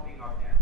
welcoming our panel.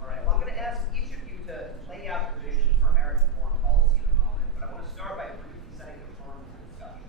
All right, well, I'm going to ask each of you to lay out your vision for American foreign policy in a moment, but I want to start by briefly setting the tone for the discussion.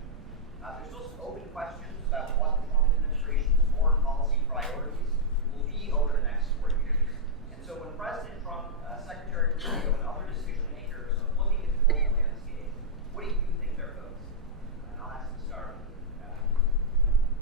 There's still some open questions about what the Trump administration's foreign policy priorities will be over the next 4 years. And so when President Trump, Secretary Rubio, and other decision makers are looking at the global landscape, what do you think they're focused on? And I'll ask to start.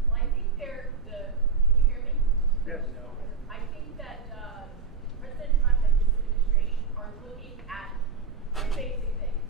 Well, I think they're can you hear me? Yes. I think that President Trump and his administration are looking at two basic things: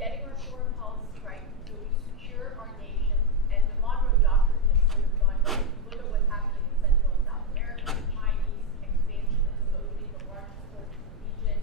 getting our foreign policy right so we secure our nation, and the Monroe Doctrine has sort of gone, look at what's happening in Central and South America. The Chinese expansion is opening the largest port in the region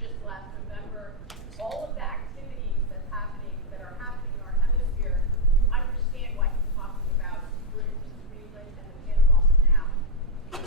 just last November. All of the activities that are happening in our hemisphere, you understand why he's talking about, for instance, Greenland and the Panama Canal.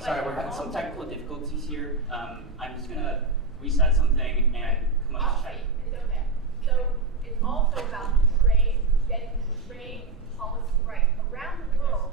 Sorry, we're having some technical difficulties here. I'm just going to reset something and come up to check. It's okay. So it's also about trade, getting the trade policy right. Around the world,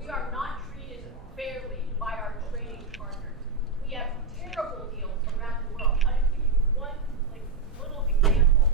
we are not treated fairly by our trading partners. We have terrible deals around the world. I'll just give you one little example.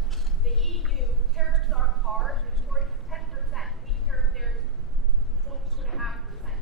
The EU tariffs our cars, of course, 10%. We tariff theirs 2.5%.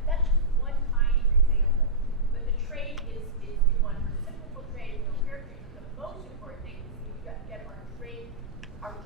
That's just one tiny example. But the trade is we want reciprocal trade, no fair trade. The most important thing is we've got to get our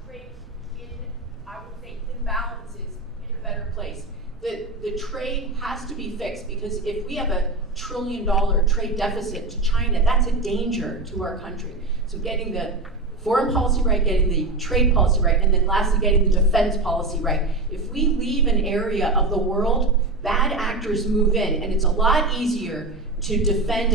trade in, I would say, imbalances in a better place. The trade has to be fixed, because if we have a $1 trillion trade deficit to China, that's a danger to our country. So getting the foreign policy right, getting the trade policy right, and then lastly getting the defense policy right. If we leave an area of the world, bad actors move in, and it's a lot easier to defend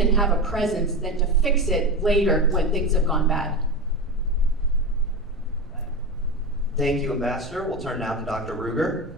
and have a presence than to fix it later when things have gone bad. Thank you, Ambassador. We'll turn now to Dr. Ruger.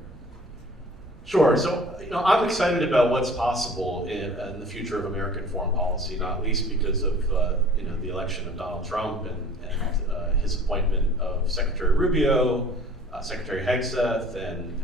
Sure. So, I'm excited about what's possible in the future of American foreign policy, not least because of the election of Donald Trump and his appointment of Secretary Rubio, Secretary Hegseth, and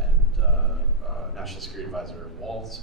National Security Advisor Waltz.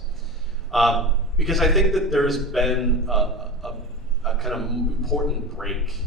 Because I think that there's been a kind of important break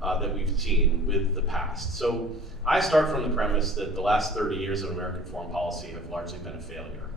that we've seen with the past. So I start from the premise that the last 30 years of American foreign policy have largely been a failure.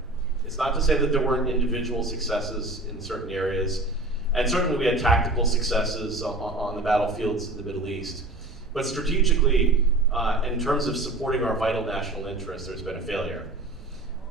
It's not to say that there weren't individual successes in certain areas, and certainly we had tactical successes on the battlefields in the Middle East. But strategically, in terms of supporting our vital national interests, there's been a failure.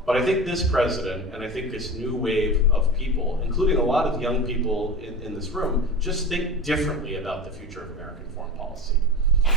But I think this president, and I think this new wave of people, including a lot of young people in this room, just think differently about the future of American foreign policy.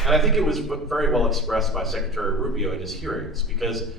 And I think it was very well expressed by Secretary Rubio in his hearings, because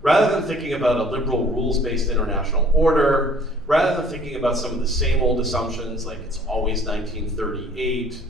rather than thinking about a liberal rules-based international order, rather than thinking about some of the same old assumptions, like it's always 1938,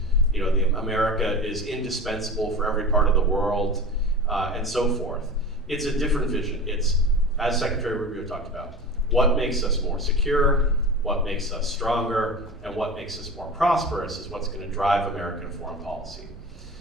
America is indispensable for every part of the world, and so forth. It's a different vision. It's, as Secretary Rubio talked about, what makes us more secure, what makes us stronger, and what makes us more prosperous is what's going to drive American foreign policy.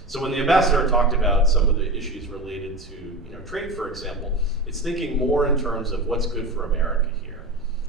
So when the ambassador talked about some of the issues related to trade, for example, it's thinking more in terms of what's good for America here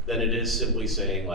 than it is simply saying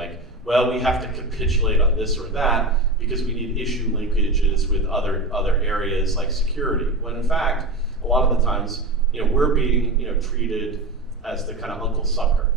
well, we have to capitulate on this or that because we need issue linkages with other areas like security. When in fact, a lot of the times, we're being treated as the kind of Uncle Sucker.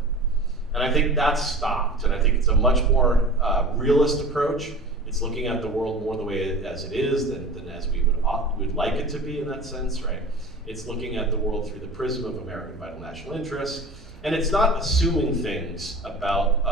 And I think that's stopped, and I think it's a much more realist approach. It's looking at the world more the way as it is than as we would like it to be in that sense, right? It's looking at the world through the prism of American vital national interests, and it's not assuming things about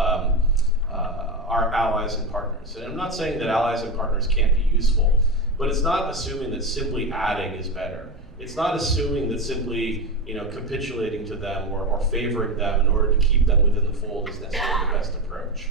our allies and partners. And I'm not saying that allies and partners can't be useful, but it's not assuming that simply adding is better. It's not assuming that simply capitulating to them or favoring them in order to keep them within the fold is necessarily the best approach.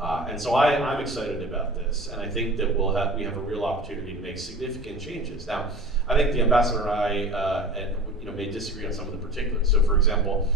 And so I'm excited about this, and I think that we have a real opportunity to make significant changes. Now, I think the ambassador and I may disagree on some of the particulars. So, for example,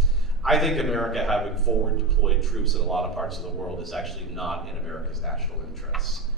I think America having forward deployed troops in a lot of parts of the world is actually not in America's national interests.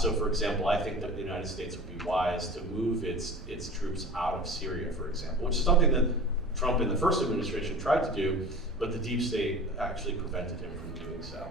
So, for example, I think that the United States would be wise to move its troops out of Syria, for example, which is something that Trump in the first administration tried to do, but the deep state actually prevented him from doing so.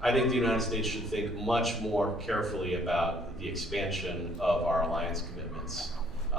I think the United States should think much more carefully about the expansion of our alliance commitments.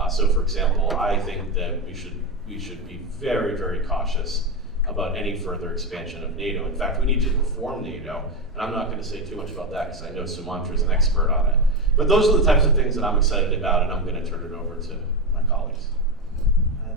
So for example, I think that we should be very, very cautious about any further expansion of NATO. In fact, we need to reform NATO, and I'm not going to say too much about that because I know Sumantra is an expert on it. But those are the types of things that I'm excited about, and I'm going to turn it over to my colleagues.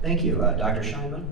Thank you. Dr. Scheinmann?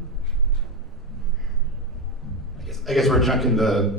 I guess we're chunking the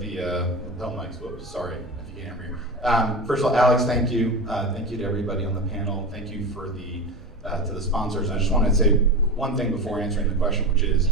lapel mics. Whoops, sorry if you can't hear me. First of all, Alex, thank you. Thank you to everybody on the panel. Thank you for to the sponsors. I just want to say one thing before answering the question, which is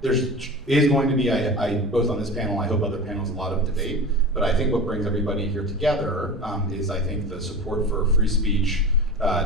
there is going to be, both on this panel, I hope other panels, a lot of debate, but I think what brings everybody here together is I think the support for free speech,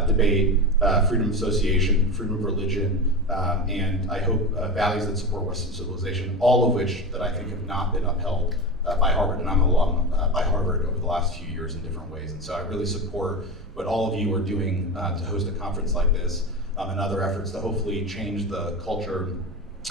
debate, freedom of association, freedom of religion, and I hope values that support Western civilization, all of which that I think have not been upheld by Harvard, and I'm an alum by Harvard over the last few years in different ways. And so I really support what all of you are doing to host a conference like this and other efforts to hopefully change the culture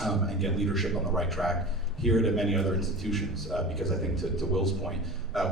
and get leadership on the right track here and at many other institutions, because I think to Will's point,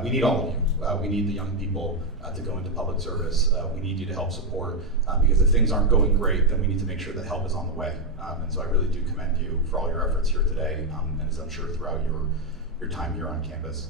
we need all of you. We need the young people to go into public service. We need you to help support, because if things aren't going great, then we need to make sure that help is on the way. And so I really do commend you for all your efforts here today, and as I'm sure throughout your time here on campus.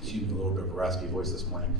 Excuse me, a little bit of a raspy voice this morning.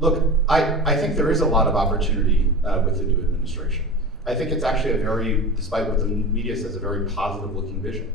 Look, I think there is a lot of opportunity with the new administration. I think it's actually a very, despite what the media says, a very positive looking vision.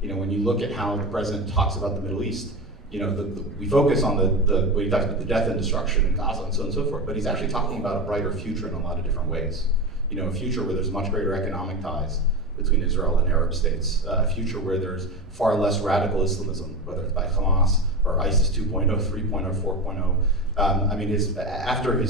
You know, when you look at how the president talks about the Middle East, you know, we focus on what he talks about, the death and destruction in Gaza and so on and so forth, but he's actually talking about a brighter future in a lot of different ways. You know, a future where there's much greater economic ties between Israel and Arab states, a future where there's far less radical Islamism, whether it's by Hamas or ISIS 2.0, 3.0, 4.0. I mean, after the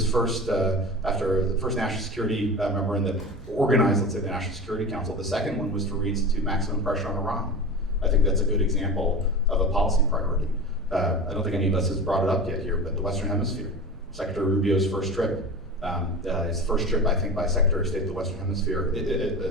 first national security memorandum that organized, let's say, the National Security Council, the second one was to reinstitute maximum pressure on Iran. I think that's a good example of a policy priority. I don't think any of us has brought it up yet here, but the Western Hemisphere, Secretary Rubio's first trip, his first trip, I think, by Secretary of State to the Western Hemisphere,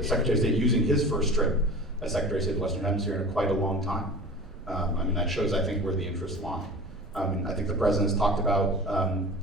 Secretary of State using his first trip as Secretary of State to the Western Hemisphere in quite a long time. I mean, that shows, I think, where the interests lie. I think the president's talked about,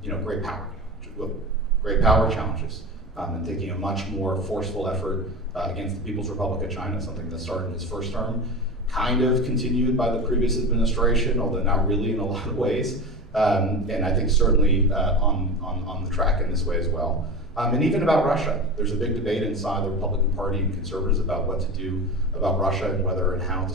you know, great power challenges, and taking a much more forceful effort against the People's Republic of China, something that started in his first term, kind of continued by the previous administration, although not really in a lot of ways, and I think certainly on the track in this way as well. And even about Russia, there's a big debate inside the Republican Party and conservatives about what to do about Russia and whether and how to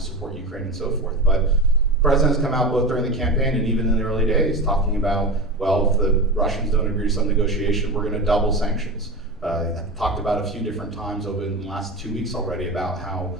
support Ukraine and so forth. But the president has come out both during the campaign and even in the early days talking about, well, if the Russians don't agree to some negotiation, we're going to double sanctions. I've talked about a few different times over the last 2 weeks already about how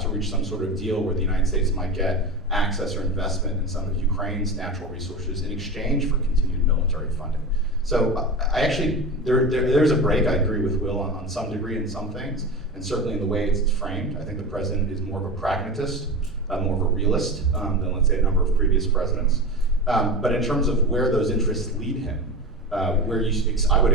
to reach some sort of deal where the United States might get access or investment in some of Ukraine's natural resources in exchange for continued military funding. So I actually, there's a break, I agree with Will on some degree in some things, and certainly in the way it's framed. I think the president is more of a pragmatist, more of a realist than, let's say, a number of previous presidents. But in terms of where those interests lead him, where I would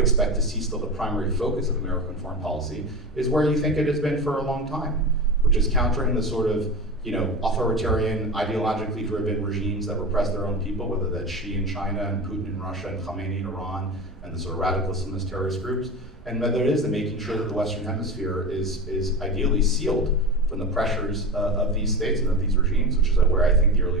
expect to see still the primary focus of American foreign policy is where you think it has been for a long time, which is countering the sort of, you know, authoritarian, ideologically driven regimes that repress their own people, whether that's Xi in China and Putin in Russia and Khamenei in Iran and the sort of radical Islamist terrorist groups, and whether it is the making sure that the Western Hemisphere is ideally sealed from the pressures of these states and of these regimes, which is where I think the early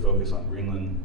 focus on Greenland,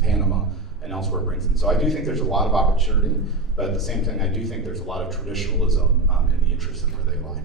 Panama, and elsewhere brings in. So I do think there's a lot of opportunity, but at the same time, I do think there's a lot of traditionalism in the interests of where they lie.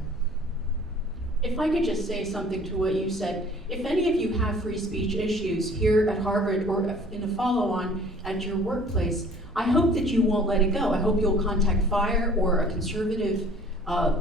If I could just say something to what you said, if any of you have free speech issues here at Harvard or in a follow-on at your workplace, I hope that you won't let it go. I hope you'll contact FIRE or a conservative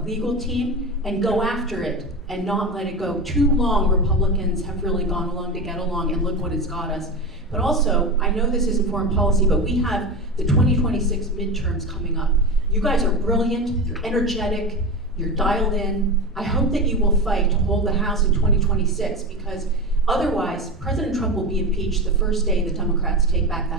legal team and go after it and not let it go. Too long Republicans have really gone along to get along, and look what it's got us. But also, I know this isn't foreign policy, but we have the 2026 midterms coming up. You guys are brilliant, you're energetic, you're dialed in. I hope that you will fight to hold the House in 2026, because otherwise, President Trump will be impeached the first day the Democrats take back the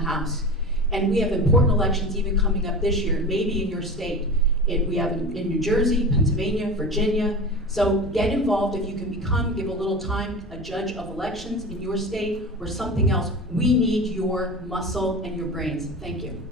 House. And we have important elections even coming up this year, maybe in your state. We have in New Jersey, Pennsylvania, Virginia. So get involved if you can give a little time, a judge of elections in your state or something else. We need your muscle and your brains. Thank you.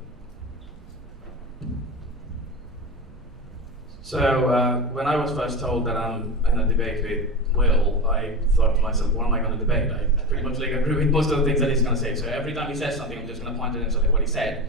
So when I was first told that I'm in a debate with Will, I thought to myself, what am I going to debate? I pretty much agree with most of the things that he's going to say. So every time he says something, I'm just going to point it and say what he said.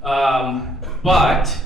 But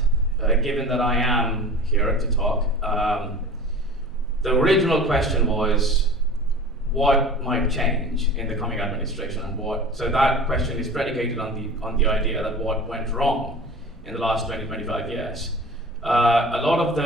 given that I am here to talk, the original question was, what might change in the coming administration, and what? So that question is predicated on the idea that what went wrong in the last 20-25 years. A lot of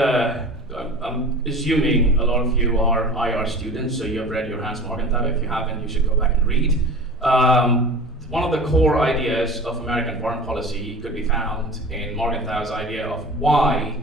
I'm assuming a lot of you are IR students, so you have read your Hans Morgenthau. If you haven't, you should go back and read. One of the core ideas of American foreign policy could be found in Morgenthau's idea of why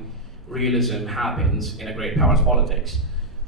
realism happens in a great powers politics.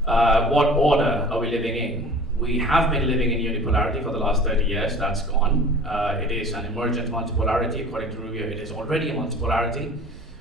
What order are we living in? We have been living in unipolarity for the last 30 years, that's gone. It is an emergent multipolarity. According to Rubio, it is already a multipolarity,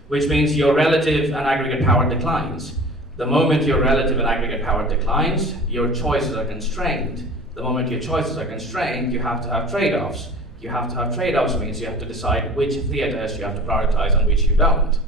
which means your relative and aggregate power declines. The moment your relative and aggregate power declines, your choices are constrained. The moment your choices are constrained, you have to have trade-offs. You have to have trade-offs means you have to decide which theaters you have to prioritize and which you don't.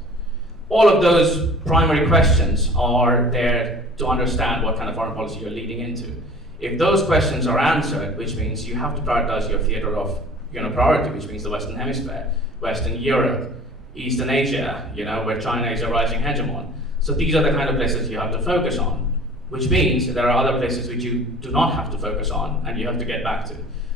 All of those primary questions are there to understand what kind of foreign policy you're leading into. If those questions are answered, which means you have to prioritize your theater of priority, which means the Western Hemisphere, Western Europe, Eastern Asia, where China is a rising hegemon. So these are the kind of places you have to focus on, which means there are other places which you do not have to focus on and you have to get back to.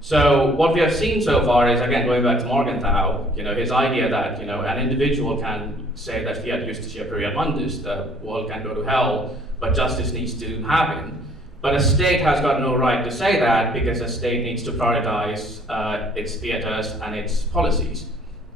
So what we have seen so far is, again, going back to Morgenthau, his idea that, an individual can say that fiat justitia periat mundus, the world can go to hell, but justice needs to happen. But a state has got no right to say that because a state needs to prioritize its theaters and its policies.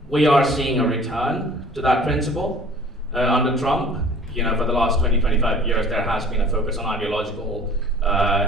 We are seeing a return to that principle under Trump. For the last 20-25 years, there has been a focus on ideological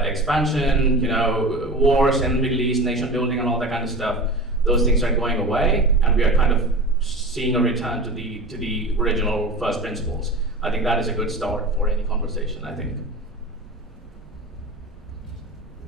expansion, wars in the Middle East, nation building and all that kind of stuff. Those things are going away, and we are kind of seeing a return to the original first principles. I think that is a good start for any conversation, I think.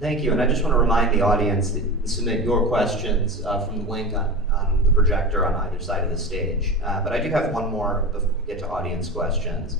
Thank you, and I just want to remind the audience that you can submit your questions from the link on the projector on either side of the stage. But I do have one more before we get to audience questions,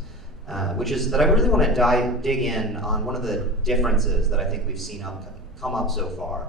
which is that I really want to dig in on one of the differences that I think we've seen come up so far,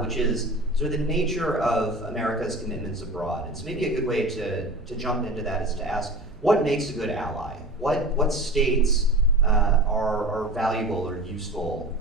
which is sort of the nature of America's commitments abroad. And so maybe a good way to jump into that is to ask, what makes a good ally? What states are valuable or useful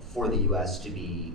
for the U.S. to be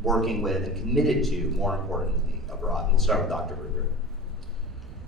working with and committed to, more importantly, abroad? And we'll start with Dr. Ruger.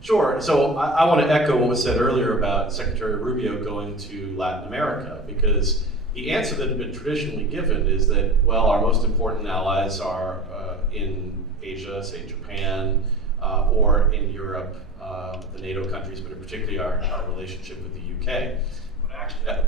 Sure. So I want to echo what was said earlier about Secretary Rubio going to Latin America, because the answer that had been traditionally given is that, well, our most important allies are in Asia, say Japan, or in Europe, the NATO countries, but particularly our relationship with the UK.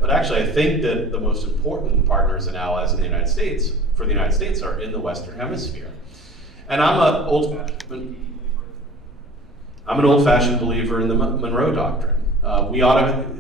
But actually, I think that the most important partners and allies in the United States, for the United States, are in the Western Hemisphere. And I'm an old-fashioned believer in the Monroe Doctrine.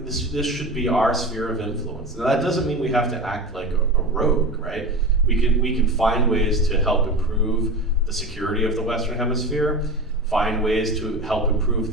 This should be our sphere of influence. Now, that doesn't mean we have to act like a rogue, right? We can find ways to help improve the security of the Western Hemisphere, find ways to help improve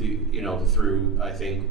through, I think,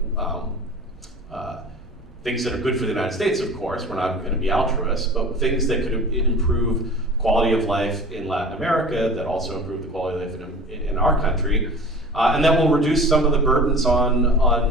things that are good for the United States, of course. We're not going to be altruists, but things that could improve quality of life in Latin America, that also improve the quality of life in our country, and that will reduce some of the burdens on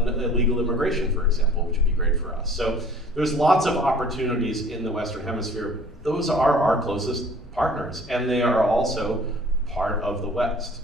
illegal immigration, for example, which would be great for us. So there's lots of opportunities in the Western Hemisphere. Those are our closest partners, and they are also part of the West.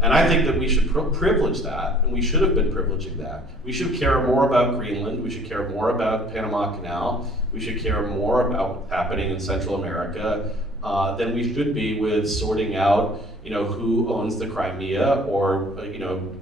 And I think that we should privilege that, and we should have been privileging that. We should care more about Greenland, we should care more about Panama Canal, we should care more about what's happening in Central America than we should be with sorting out, who owns the Crimea, or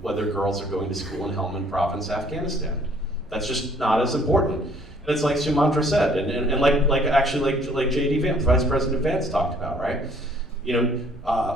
whether girls are going to school in Helmand Province, Afghanistan. That's just not as important. And it's like Sumantra said, and like J.D. Vance, Vice President Vance talked about, right?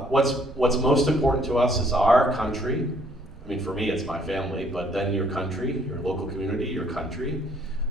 What's most important to us is our country, I mean, for me, it's my family, but then your country, your local community, your country,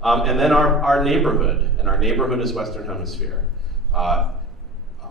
and then our neighborhood, and our neighborhood is Western Hemisphere.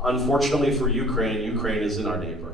Unfortunately for Ukraine, Ukraine is in our neighbor,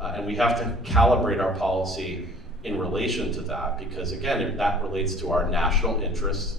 and we have to calibrate our policy in relation to that, because again, that relates to our national interests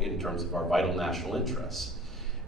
in terms of our vital national interests.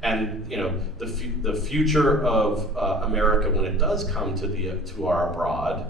And you know, the future of America, when it does come to our abroad,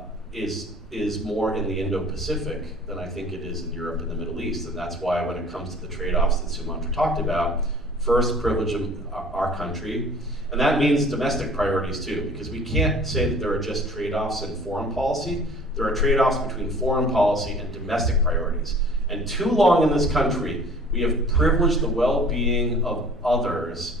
is more in the Indo-Pacific than I think it is in Europe and the Middle East. And that's why when it comes to the trade-offs that Sumantra talked about, first, privilege of our country, and that means domestic priorities too, because we can't say that there are just trade-offs in foreign policy. There are trade-offs between foreign policy and domestic priorities. And too long in this country, we have privileged the well-being of others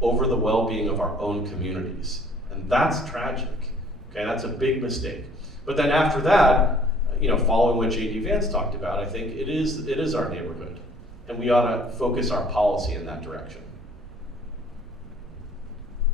over the well-being of our own communities. And that's tragic. Okay, that's a big mistake. But then after that, you know, following what J.D. Vance talked about, I think it is our neighborhood. And we ought to focus our policy in that direction.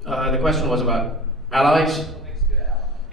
The question was about allies. What makes a good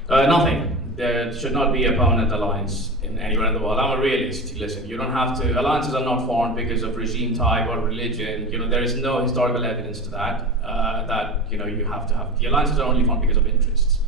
ally? Nothing. There should not be a permanent alliance in anywhere in the world. I'm a realist. Listen, you don't have to. Alliances are not formed because of regime type or religion. You know, there is no historical evidence to that. That you know you have to have. The alliances are only formed because of interests.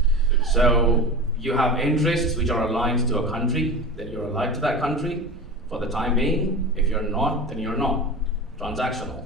So you have interests which are aligned to a country. Then you're allied to that country for the time being. If you're not, then you're not. Transactional.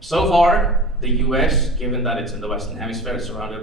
So far, the US, given that it's in the Western Hemisphere, it's surrounded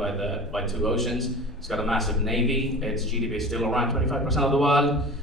by two oceans, it's got a massive navy, its GDP is still around 25% of the world.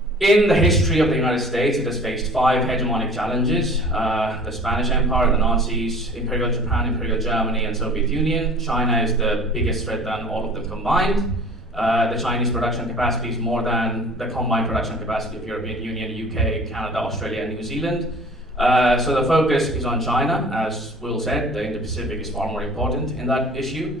In the history of the United States, it has faced 5 hegemonic challenges: the Spanish Empire, the Nazis, Imperial Japan, Imperial Germany, and Soviet Union. China is the biggest threat than all of them combined. The Chinese production capacity is more than the combined production capacity of European Union, UK, Canada, Australia, and New Zealand. So the focus is on China. As Will said, the Indo-Pacific is far more important in that issue,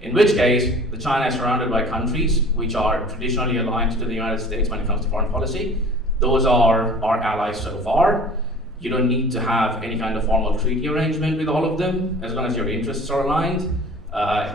in which case the China is surrounded by countries which are traditionally aligned to the United States when it comes to foreign policy. Those are our allies so far. You don't need to have any kind of formal treaty arrangement with all of them, as long as your interests are aligned.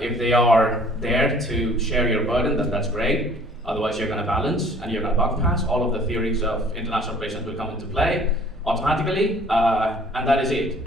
If they are there to share your burden, then that's great. Otherwise, you're going to balance and you're going to buck pass. All of the theories of international relations will come into play automatically, and that is it.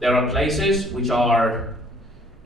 There are places which the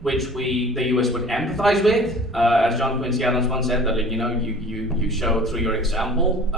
US would empathize with, as John Quincy Adams once said, that you show through your example,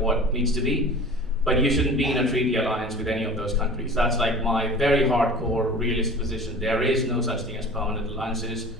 what needs to be, but you shouldn't be in a treaty alliance with any of those countries. That's like my very hardcore realist position. There is no such thing as permanent alliances.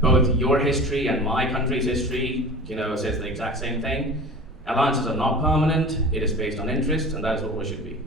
Both your history and my country's history, says the exact same thing. Alliances are not permanent. It is based on interest, and that is what we should be.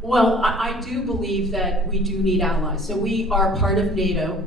Well, I do believe that we do need allies. So we are part of NATO,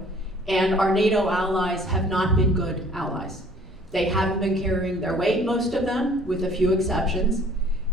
and our NATO allies have not been good allies. They haven't been carrying their weight, most of them, with a few exceptions.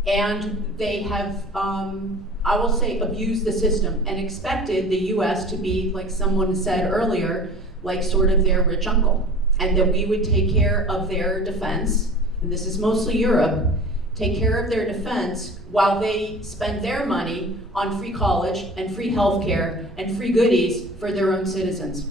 And they have, I will say, abused the system and expected the US to be, like someone said earlier, like sort of their rich uncle. And that we would take care of their defense, and this is mostly Europe, take care of their defense while they spend their money on free college and free healthcare and free goodies for their own citizens.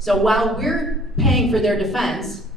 So while we're paying for their defense,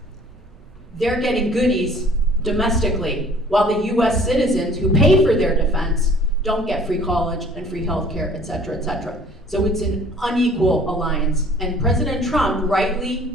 they're getting goodies domestically, while the US citizens who pay for their defense don't get free college and free healthcare, et cetera, et cetera. So it's an unequal alliance. And President Trump rightly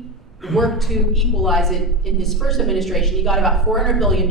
worked to equalize it in his first administration. He got about $400 billion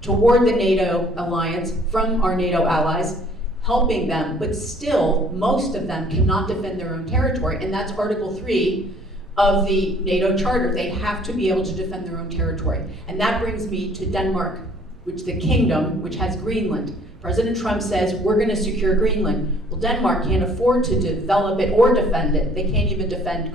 toward the NATO alliance from our NATO allies, helping them, but still, most of them cannot defend their own territory, and that's Article 3 of the NATO Charter. They have to be able to defend their own territory. And that brings me to Denmark, which the kingdom, which has Greenland. President Trump says, we're gonna secure Greenland. Well, Denmark can't afford to develop it or defend it. They can't even defend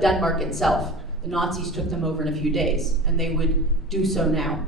Denmark itself. The Nazis took them over in a few days, and they would do so now.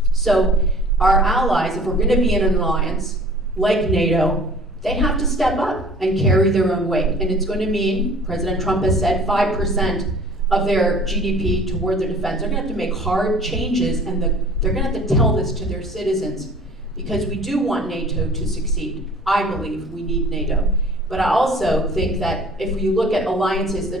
So our allies, if we're gonna be in an alliance like NATO, they have to step up and carry their own weight. And it's going to mean, President Trump has said, 5% of their GDP toward their defense. They're going to have to make hard changes, and they're going to have to tell this to their citizens, because we do want NATO to succeed. I believe we need NATO. But I also think that if you look at alliances, the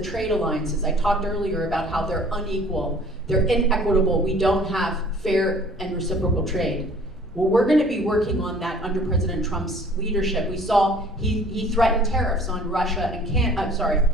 trade alliances, I talked earlier about how they're unequal, they're inequitable, we don't have fair and reciprocal trade. Well, we're going to be working on that under President Trump's leadership. We saw he threatened tariffs on Russia and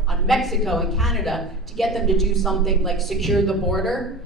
on Mexico and Canada to get them to do something like secure the border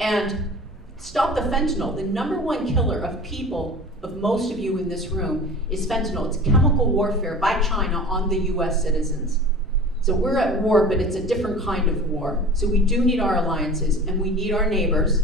and stop the fentanyl. The number one killer of people, of most of you in this room, is fentanyl. It's chemical warfare by China on the US citizens. So we're at war, but it's a different kind of war. So we do need our alliances, and we need our neighbors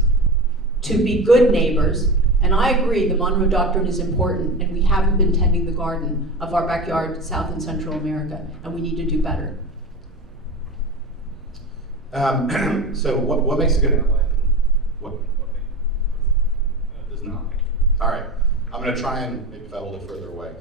to be good neighbors. And I agree, the Monroe Doctrine is important, and we haven't been tending the garden of our backyard, South and Central America, and we need to do better. So what makes a good ally? What does not? All right, I'm going to try and maybe if I hold it further away.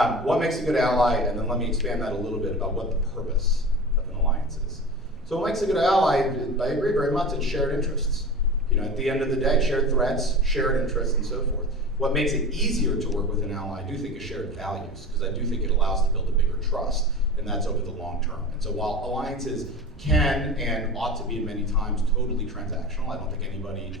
What makes a good ally, and then let me expand that a little bit about what the purpose of an alliance is. So what makes a good ally, I agree very much, it's shared interests. You know, at the end of the day, shared threats, shared interests, and so forth. What makes it easier to work with an ally, I do think, is shared values, because I do think it allows to build a bigger trust, and that's over the long term. And so while alliances can and ought to be many times totally transactional, I don't think anybody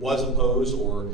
was opposed or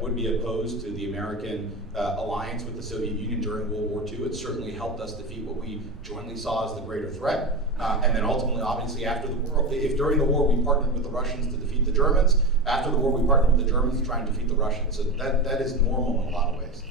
would be opposed to the American alliance with the Soviet Union during World War II. It certainly helped us defeat what we jointly saw as the greater threat. And then ultimately, obviously, after the war, if during the war we partnered with the Russians to defeat the Germans, after the war we partnered with the Germans to try and defeat the Russians. So that is normal in a lot of ways.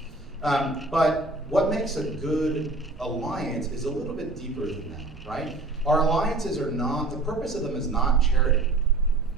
But what makes a good alliance is a little bit deeper than that, right? Our alliances are not, the purpose of them is not charity.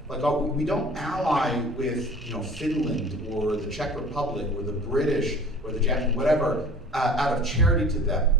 Like, we don't ally with, Finland or the Czech Republic or the British or the Japanese, whatever, out of charity to them.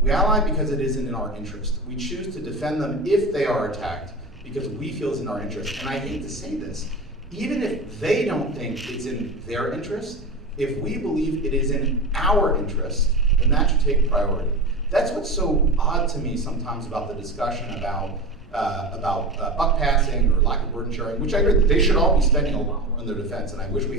We ally because it isn't in our interest. We choose to defend them if they are attacked because we feel it's in our interest. And I hate to say this, even if they don't think it's in their interest, if we believe it is in our interest, then that should take priority. That's what's so odd to me sometimes about the discussion about buck passing or lack of burden sharing, which I agree that they should all be spending a lot more on their defense, and I wish we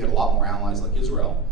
had a lot more allies like Israel,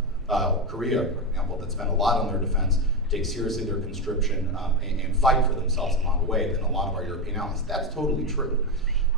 Korea, for example, that spend a lot on their defense, take seriously their conscription, and fight for themselves along the way than a lot of our European allies. That's totally true.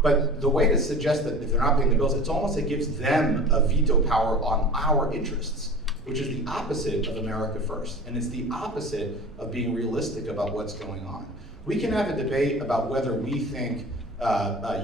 But the way to suggest that if they're not paying the bills, it's almost it gives them a veto power on our interests, which is the opposite of America First, and it's the opposite of being realistic about what's going on. We can have a debate about whether we think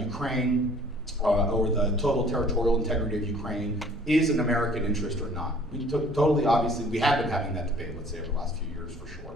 Ukraine or the total territorial integrity of Ukraine is an American interest or not. We totally, obviously, we have been having that debate, let's say, over the last few years for sure.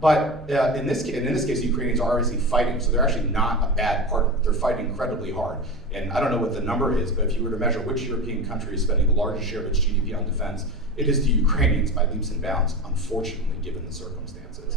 But in this case, the Ukrainians are obviously fighting, so they're actually not a bad partner. They're fighting incredibly hard. And I don't know what the number is, but if you were to measure which European country is spending the largest share of its GDP on defense, it is the Ukrainians by leaps and bounds, unfortunately, given the circumstances.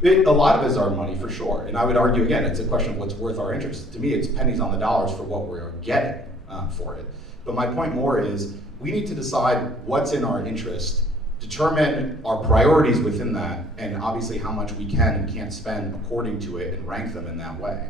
A lot of it is our money, for sure. And I would argue, again, it's a question of what's worth our interest. To me, it's pennies on the dollars for what we're getting for it. But my point more is, we need to decide what's in our interest, determine our priorities within that, and obviously how much we can and can't spend according to it, and rank them in that way.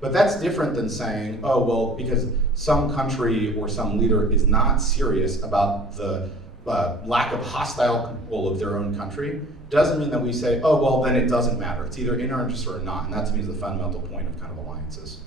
But that's different than saying, oh, well, because some country or some leader is not serious about the lack of hostile control of their own country, doesn't mean that we say, oh, well, then it doesn't matter. It's either in our interest or not, and that to me is the fundamental point of kind of alliances.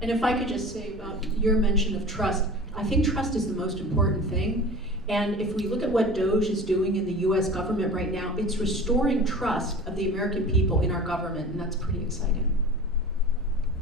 And if I could just say about your mention of trust, I think trust is the most important thing. And if we look at what DOGE is doing in the US government right now, it's restoring trust of the American people in our government, and that's pretty exciting.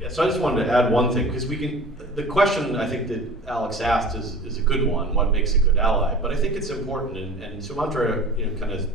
Yeah, so I just wanted to add one thing, because the question I think that Alex asked is a good one, what makes a good ally? But I think it's important, and Sumantra kind of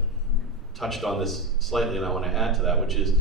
touched on this slightly, and I want to add to that, which is,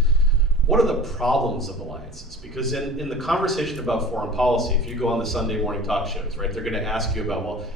what are the problems of alliances? Because in the conversation about foreign policy, if you go on the Sunday morning talk shows, right, they're going to ask you about, well,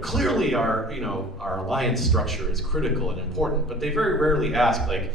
clearly our alliance structure is critical and important, but they very rarely ask, like,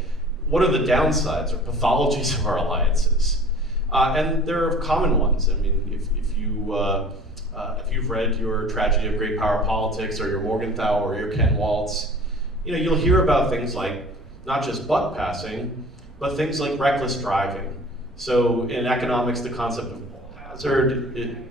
what are the downsides or pathologies of our alliances? And there are common ones. I mean, if you've read your Tragedy of Great Power Politics or your Morgenthau or your Ken Waltz, you'll hear about things like not just buck passing, but things like reckless driving. So in economics, the concept of hazard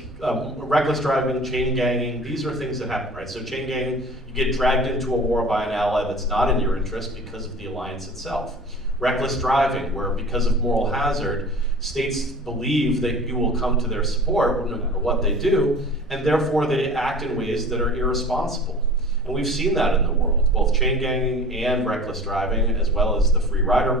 reckless driving, chain ganging, these are things that happen, right? So chain ganging, you get dragged into a war by an ally that's not in your interest because of the alliance itself. Reckless driving, where because of moral hazard, states believe that you will come to their support no matter what they do, and therefore they act in ways that are irresponsible. And we've seen that in the world, both chain ganging and reckless driving, as well as the free rider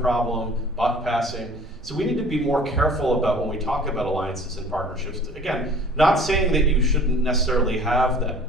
problem, buck passing. So we need to be more careful about when we talk about alliances and partnerships. Again, not saying that you shouldn't necessarily have them,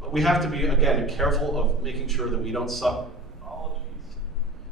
but we have to be, again, careful of making sure that we don't suffer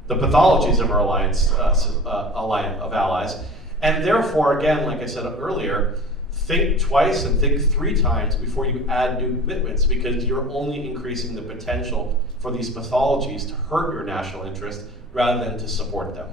the pathologies of our alliance of allies. And therefore, again, like I said earlier, think twice and think 3 times before you add new commitments, because you're only increasing the potential for these pathologies to hurt your national interest rather than to support them.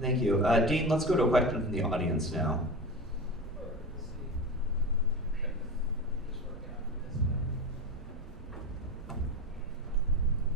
Thank you. Dean, let's go to a question from the audience now.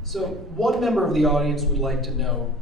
So one member of the audience would like to know,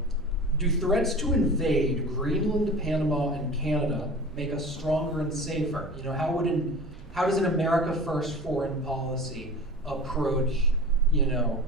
do threats to invade Greenland, Panama, and Canada make us stronger and safer? You know, how does an America First foreign policy approach, you know,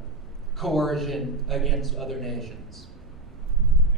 coercion against other nations?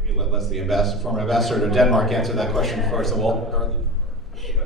Maybe let the former ambassador to Denmark answer that question first of all.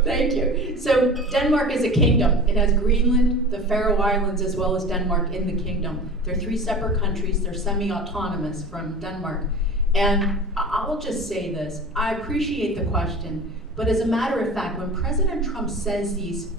Thank you. So Denmark is a kingdom. It has Greenland, the Faroe Islands, as well as Denmark in the kingdom. They're 3 separate countries. They're semi-autonomous from Denmark. And I'll just say this. I appreciate the question, but as a matter of fact, when President Trump says these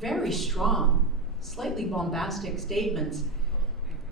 very strong, slightly bombastic statements,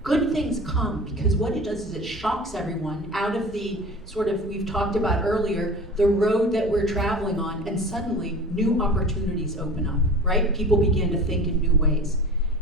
good things come, because what it does is it shocks everyone out of the sort of, we've talked about earlier, the road that we're traveling on, and suddenly new opportunities open up, right? People began to think in new ways.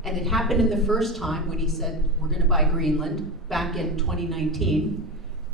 And it happened in the first time when he said, we're gonna buy Greenland, back in 2019.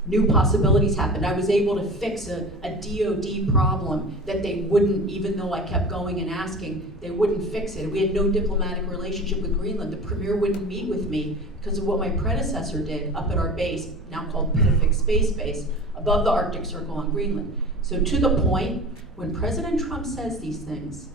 New possibilities happened. I was able to fix a DOD problem that they wouldn't, even though I kept going and asking, they wouldn't fix it. We had no diplomatic relationship with Greenland. The premier wouldn't meet with me because of what my predecessor did up at our base, now called Pacific Space Base, above the Arctic Circle on Greenland. So to the point, when President Trump says these things,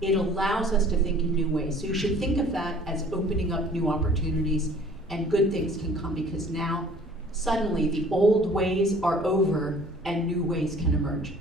it allows us to think in new ways. So you should think of that as opening up new opportunities, and good things can come, because now suddenly the old ways are over and new ways can emerge.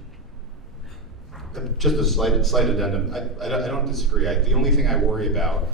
Just a slight addendum. I don't disagree. The only thing I worry about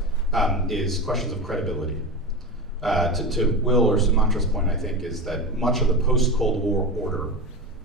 is questions of credibility. To Will or Sumantra's point, I think, is that much of the post-Cold War order,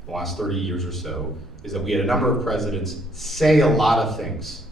the last 30 years or so, is that we had a number of presidents say a lot of things,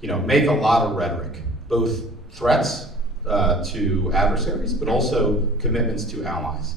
you know, make a lot of rhetoric, both threats to adversaries, but also commitments to allies.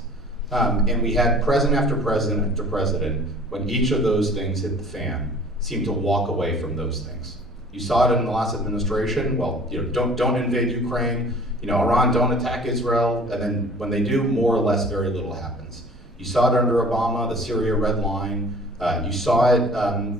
And we had president after president after president, when each of those things hit the fan, seemed to walk away from those things. You saw it in the last administration. Well, you know, don't invade Ukraine. You know, Iran, don't attack Israel. And then when they do, more or less, very little happens. You saw it under Obama, the Syria red line. You saw it,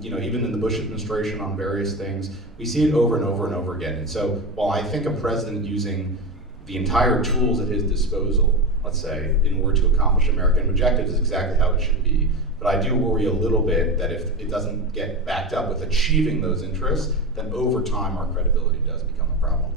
you know, even in the Bush administration on various things. We see it over and over and over again. And so, while I think a president using the entire tools at his disposal, let's say, in order to accomplish American objectives, is exactly how it should be. But I do worry a little bit that if it doesn't get backed up with achieving those interests, then over time our credibility does become a problem.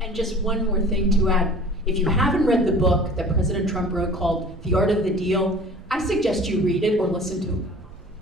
And just one more thing to add. If you haven't read the book that President Trump wrote called The Art of the Deal, I suggest you read it or listen to it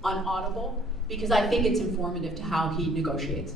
on Audible, because I think it's informative to how he negotiates.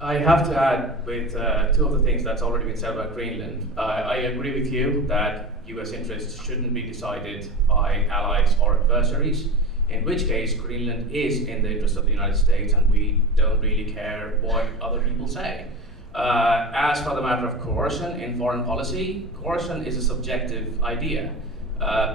I have to add with 2 of the things that's already been said about Greenland. I agree with you that US interests shouldn't be decided by allies or adversaries, in which case Greenland is in the interest of the United States and we don't really care what other people say. As for the matter of coercion in foreign policy, coercion is a subjective idea.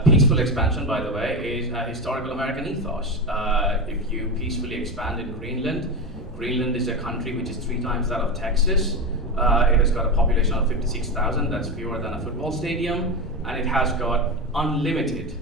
Peaceful expansion, by the way, is a historical American ethos. If you peacefully expand in Greenland, Greenland is a country which is 3 times that of Texas. It has got a population of 56,000, that's fewer than a football stadium, and it has got unlimited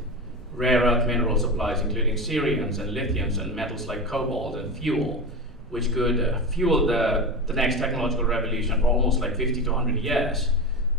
rare earth mineral supplies, including ceriums and lithiums and metals like cobalt and fuel, which could fuel the next technological revolution for almost like 50 to 100 years.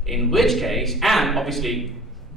In which case, and obviously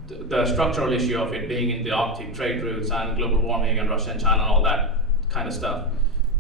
the structural issue of it being in the Arctic trade routes and global warming and Russia and China and all that kind of stuff.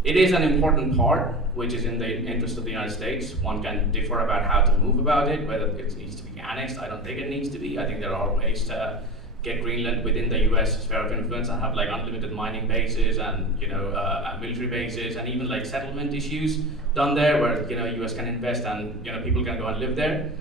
It is an important part, which is in the interest of the United States. One can differ about how to move about it, whether it needs to be annexed. I don't think it needs to be. I think there are ways to get Greenland within the U.S. sphere of influence and have like unlimited mining bases and military bases and even like settlement issues done there, where U.S. can invest and people can go and live there.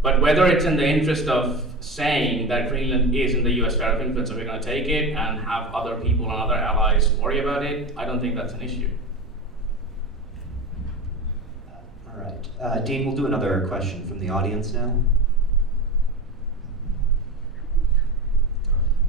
But whether it's in the interest of saying that Greenland is in the U.S. sphere of influence, so we're going to take it and have other people and other allies worry about it, I don't think that's an issue. All right. Dean, we'll do another question from the audience now.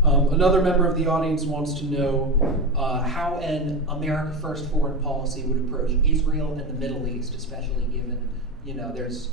Another member of the audience wants to know how an America First foreign policy would approach Israel and the Middle East, especially given, there's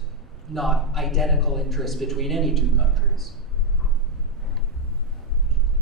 not identical interests between any two countries.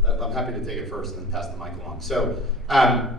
I'm happy to take it first and then pass the mic along. So I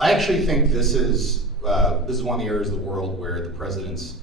actually think this is one of the areas of the world where the president's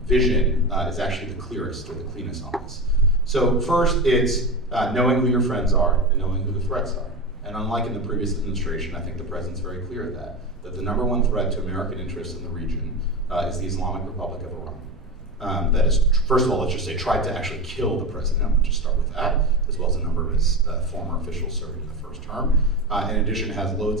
vision is actually the clearest or the cleanest on this. So first, it's knowing who your friends are and knowing who the threats are. And unlike in the previous administration, I think the president's very clear that the number one threat to American interests in the region is the Islamic Republic of Iran. That is, first of all, let's just say, tried to actually kill the president. We'll just start with that, as well as a number of his former officials serving in the first term. In addition, has loads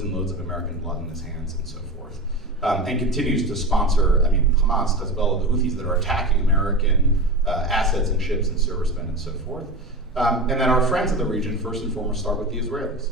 and loads of American blood in his hands and so forth. And continues to sponsor, Hamas, Hezbollah, the Houthis that are attacking American assets and ships and servicemen and so forth. And then our friends in the region, first and foremost, start with the Israelis,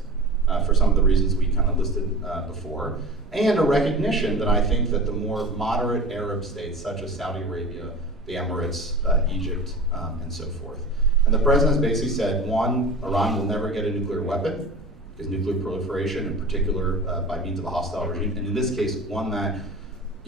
for some of the reasons we kind of listed before. And a recognition that I think that the more moderate Arab states, such as Saudi Arabia, the Emirates, Egypt, and so forth. And the president has basically said, one, Iran will never get a nuclear weapon, because nuclear proliferation, in particular, by means of a hostile regime, and in this case, one that,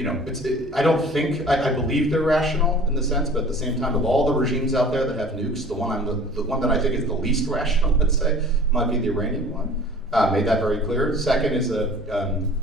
I believe they're rational in the sense, but at the same time, of all the regimes out there that have nukes, the one that I think is the least rational, let's say, might be the Iranian one. Made that very clear. Second is an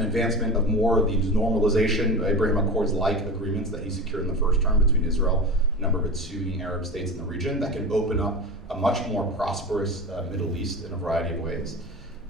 advancement of more of these normalization, Abraham Accords-like agreements that he secured in the first term between Israel and a number of its Sunni Arab states in the region that can open up a much more prosperous Middle East in a variety of ways.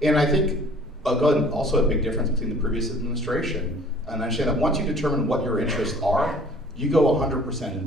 And I think, again, also a big difference between the previous administration, and I understand that once you determine what your interests are, you go 100% in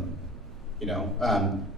them.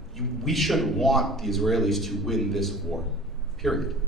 We should want the Israelis to win this war, period.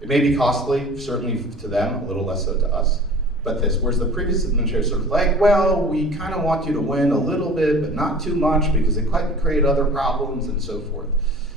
It may be costly, certainly to them, a little less so to us. But whereas the previous administration sort of like, well, we kind of want you to win a little bit, but not too much because it might create other problems and so forth.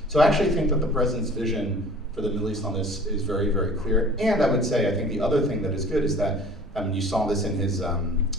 So I actually think that the president's vision for the Middle East on this is very, very clear. And I would say, I think the other thing that is good is that, you saw this in his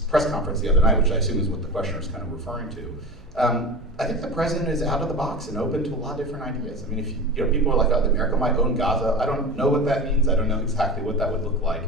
press conference the other night, which I assume is what the questioner is kind of referring to. I think the president is out of the box and open to a lot of different ideas. If people are like, oh, America might own Gaza. I don't know what that means. I don't know exactly what that would look like.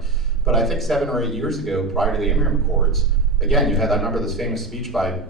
But I think 7 or 8 years ago, prior to the Abraham Accords, again, you had, I remember this famous speech by,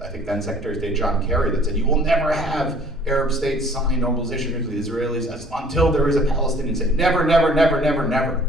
I think then Secretary of State John Kerry that said, you will never have Arab states sign normalization agreements with the Israelis until there is a Palestinian state. Never, never, never, never, never.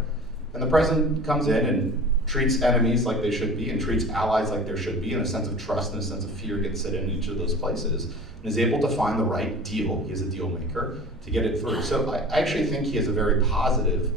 And the president comes in and treats enemies like they should be and treats allies like there should be, and a sense of trust and a sense of fear gets set in each of those places, and is able to find the right deal, he is a deal maker, to get it through. So I actually think he has a very positive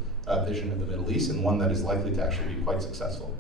vision of the Middle East, and one that is likely to actually be quite successful.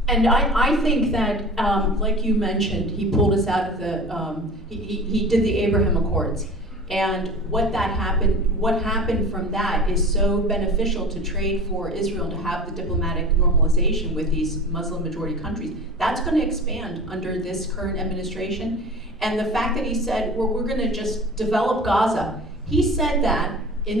And I think that, like you mentioned, he pulled us out of the, he did the Abraham Accords. And what happened from that is so beneficial to trade for Israel to have the diplomatic normalization with these Muslim majority countries. That's going to expand under this current administration. And the fact that he said, well, we're going to just develop Gaza. He said that in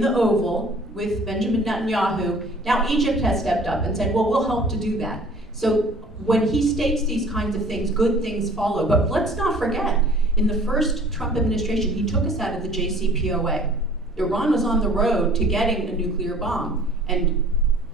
the Oval with Benjamin Netanyahu. Now Egypt has stepped up and said, well, we'll help to do that. So when he states these kinds of things, good things follow. But let's not forget, in the first Trump administration, he took us out of the JCPOA. Iran was on the road to getting a nuclear bomb, and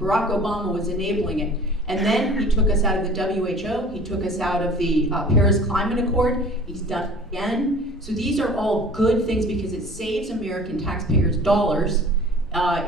Barack Obama was enabling it. And then he took us out of the WHO, he took us out of the Paris Climate Accord, he's done it again. So these are all good things because it saves American taxpayers dollars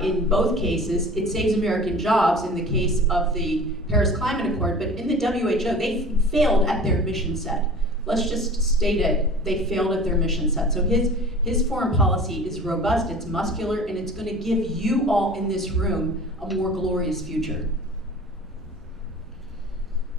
in both cases. It saves American jobs in the case of the Paris Climate Accord, but in the WHO, they failed at their mission set. let's just state it, they failed at their mission set. So his foreign policy is robust, it's muscular, and it's going to give you all in this room a more glorious future.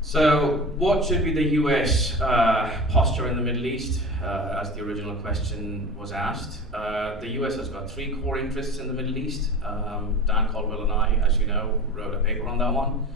So, what should be the US posture in the Middle East, as the original question was asked? The US has got 3 core interests in the Middle East. Dan Caldwell and I, as you know, wrote a paper on that one.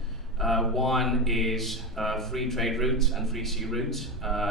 One is free trade routes and free sea routes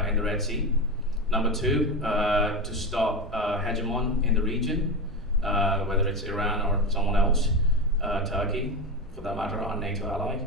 in the Red Sea. Number 2, to stop hegemon in the region, whether it's Iran or someone else, Turkey, for that matter, our NATO ally.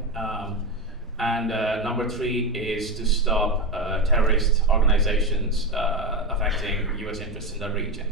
And number 3 is to stop terrorist organizations affecting US interests in the region.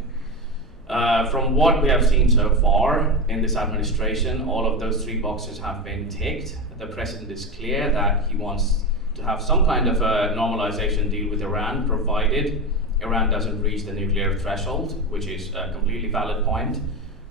From what we have seen so far in this administration, all of those 3 boxes have been ticked. The president is clear that he wants to have some kind of a normalization deal with Iran, provided Iran doesn't reach the nuclear threshold, which is a completely valid point.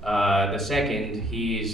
The second, he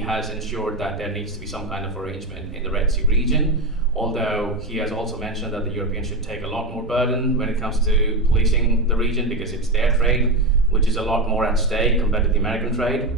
has ensured that there needs to be some kind of arrangement in the Red Sea region, although he has also mentioned that the Europeans should take a lot more burden when it comes to policing the region, because it's their trade, which is a lot more at stake compared to the American trade.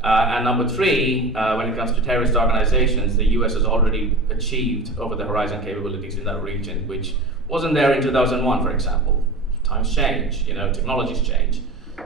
And number 3, when it comes to terrorist organizations, the US has already achieved over-the-horizon capabilities in that region, which wasn't there in 2001, for example. Times change, technologies change.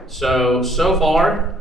So far,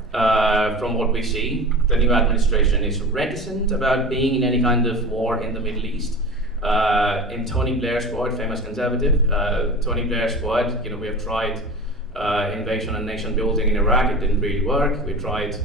from what we see, the new administration is reticent about being in any kind of war in the Middle East. In Tony Blair's squad, famous conservative, Tony Blair's squad, we have tried invasion and nation building in Iraq, it didn't really work. We tried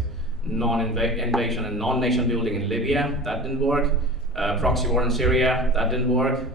non-invasion and non-nation building in Libya, that didn't work. Proxy war in Syria, that didn't work.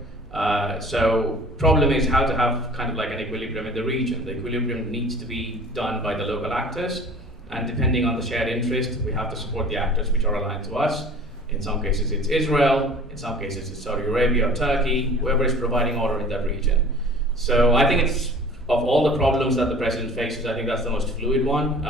So problem is how to have kind of like an equilibrium in the region. The equilibrium needs to be done by the local actors, and depending on the shared interest, we have to support the actors which are aligned to us. In some cases it's Israel, in some cases it's Saudi Arabia or Turkey, whoever is providing order in that region. So I think it's, of all the problems that the president faces, I think that's the most fluid one.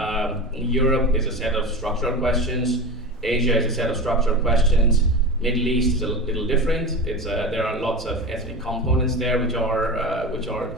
Europe is a set of structural questions, Asia is a set of structural questions, Middle East is a little different. There are lots of ethnic components there which are,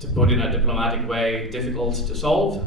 to put in a diplomatic way, difficult to solve.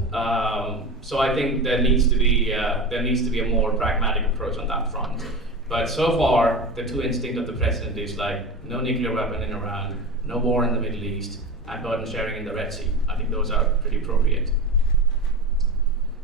So I think there needs to be a more pragmatic approach on that front. But so far, the 2 instincts of the president is like no nuclear weapon in Iran, no war in the Middle East, and burden sharing in the Red Sea. I think those are pretty appropriate.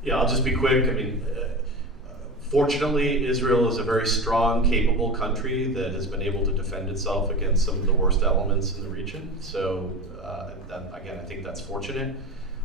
Yeah, I'll just be quick. Fortunately, Israel is a very strong, capable country that has been able to defend itself against some of the worst elements in the region. So, again, I think that's fortunate.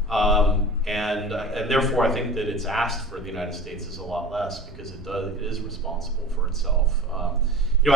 And therefore, I think that it's asked for the United States is a lot less, because it is responsible for itself. I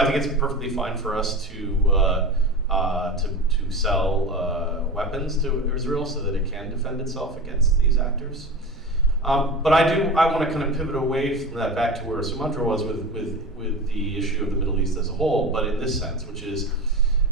think it's perfectly fine for us to sell weapons to Israel so that it can defend itself against these actors. But I want to kind of pivot away from that back to where Sumantra was with the issue of the Middle East as a whole, but in this sense, which is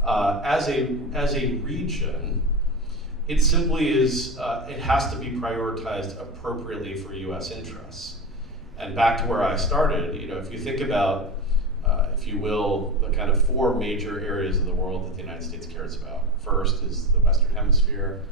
as a region, it simply is, it has to be prioritized appropriately for US interests. And back to where I started, if you think about, if you will, the kind of 4 major areas of the world that the United States cares about. First is the Western Hemisphere,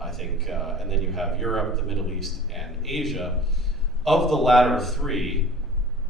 I think, and then you have Europe, the Middle East, and Asia. Of the latter 3,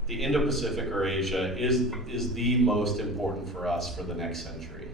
the Indo-Pacific or Asia is the most important for us for the next century.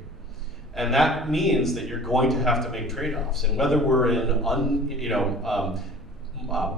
And that means that you're going to have to make trade-offs. And whether we're in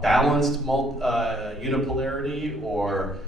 balanced unipolarity or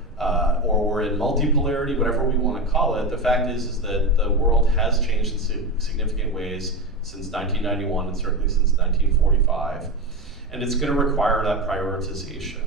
we're in multipolarity, whatever we want to call it, the fact is that the world has changed in significant ways since 1991 and certainly since 1945. And it's going to require that prioritization.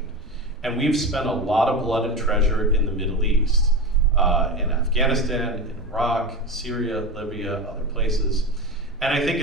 And we've spent a lot of blood and treasure in the Middle East, in Afghanistan, in Iraq, Syria, Libya, other places. And I think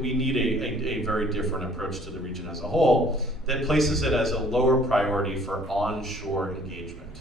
we need a very different approach to the region as a whole that places it as a lower priority for onshore engagement.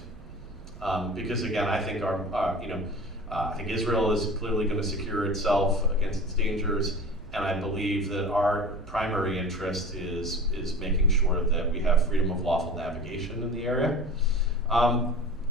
Because again, I think I think Israel is clearly going to secure itself against its dangers, and I believe that our primary interest is making sure that we have freedom of lawful navigation in the area.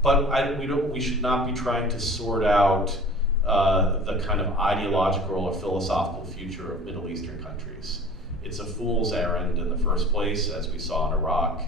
But we should not be trying to sort out the kind of ideological or philosophical future of Middle Eastern countries. It's a fool's errand in the first place, as we saw in Iraq.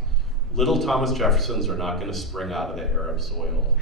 Little Thomas Jeffersons are not going to spring out of the Arab soil.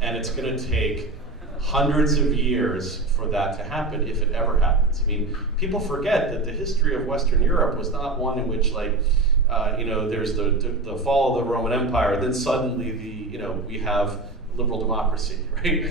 And it's going to take hundreds of years for that to happen, if it ever happens. I mean, people forget that the history of Western Europe was not one in which, like, there's the fall of the Roman Empire, then suddenly we have liberal democracy, right?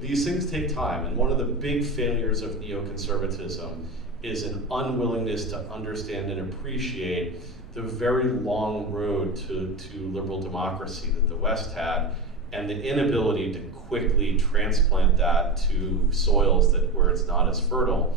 These things take time, and one of the big failures of neoconservatism is an unwillingness to understand and appreciate the very long road to liberal democracy that the West had, and the inability to quickly transplant that to soils where it's not as fertile,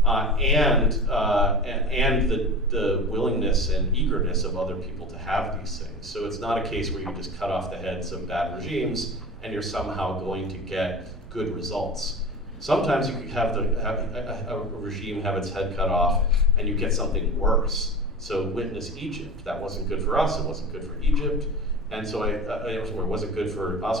and the willingness and eagerness of other people to have these things. So it's not a case where you just cut off the heads of bad regimes and you're somehow going to get good results. Sometimes you can have a regime have its head cut off and you get something worse. So witness Egypt. That wasn't good for us, it wasn't good for Egypt. And so it wasn't good for us,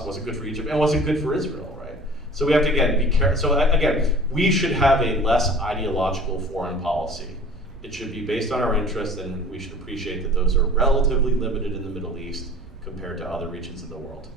wasn't good for Egypt, and wasn't good for Israel, right? So we have to, again, be careful. So again, we should have a less ideological foreign policy. It should be based on our interests, and we should appreciate that those are relatively limited in the Middle East compared to other regions of the world.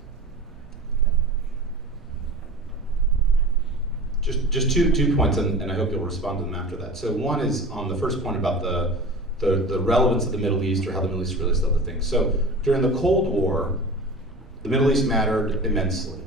Just two points, and I hope you'll respond to them after that. So one is on the first point about the relevance of the Middle East, or how the Middle East relates to other things. So during the Cold War, the Middle East mattered immensely.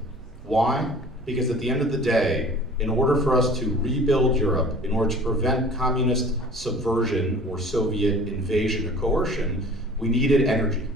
Why? Because at the end of the day, in order for us to rebuild Europe, in order to prevent communist subversion or Soviet invasion or coercion, we needed energy.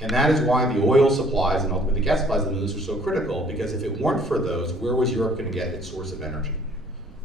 And that is why the oil supplies and ultimately the gas supplies of the Middle East are so critical, because if it weren't for those, where was Europe going to get its source of energy,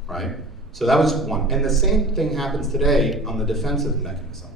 right? So that was one. And the same thing happens today on the defensive mechanism.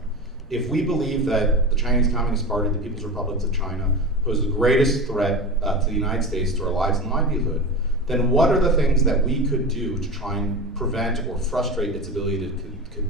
If we believe that the Chinese Communist Party, the People's Republics of China, pose the greatest threat to the United States, to our lives and livelihood, then what are the things that we could do to try and prevent or frustrate its ability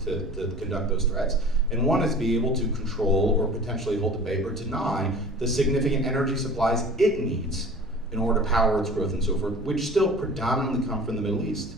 to conduct those threats? And one is be able to control or potentially hold debate or deny the significant energy supplies it needs in order to power its growth and so forth, which still predominantly come from the Middle East.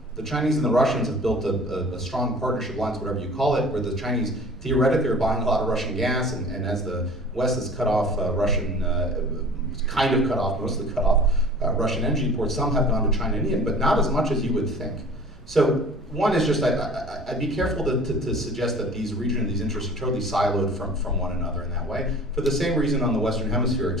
The Chinese and the Russians have built a strong partnership alliance, whatever you call it, where the Chinese theoretically are buying a lot of Russian gas, and as the West has cut off Russian, mostly cut off Russian energy ports, some have gone to China and India, but not as much as you would think. So one is just, I'd be careful to suggest that these regions and these interests are totally siloed from one another in that way. For the same reason on the Western Hemispheric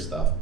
stuff,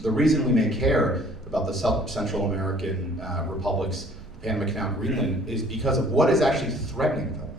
the reason we may care about the Central American republics, Panama Canal, Greenland, is because of what is actually threatening them.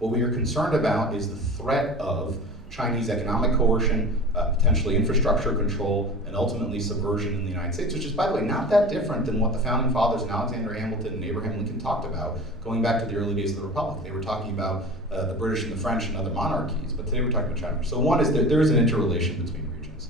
What we are concerned about is the threat of Chinese economic coercion, potentially infrastructure control, and ultimately subversion in the United States, which is, by the way, not that different than what the founding fathers and Alexander Hamilton and Abraham Lincoln talked about going back to the early days of the Republic. They were talking about the British and the French and other monarchies, but today we're talking about China. So one is that there is an interrelation between regions.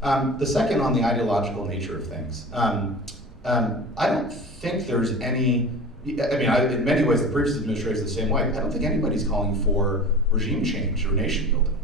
The second, on the ideological nature of things. I don't think there's any, in many ways the previous administration is the same way. I don't think anybody's calling for regime change or nation building.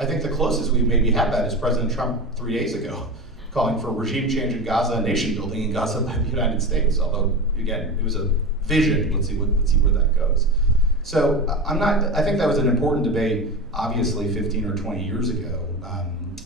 I think the closest we've maybe had that is President Trump 3 days ago, calling for regime change in Gaza and nation building in Gaza by the United States. Although, again, it was a vision. Let's see where that goes. So I think that was an important debate, obviously 15 or 20 years ago,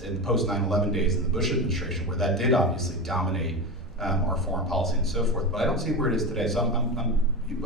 in the post 9/11 days in the Bush administration, where that did obviously dominate our foreign policy and so forth. But I don't see where it is today. So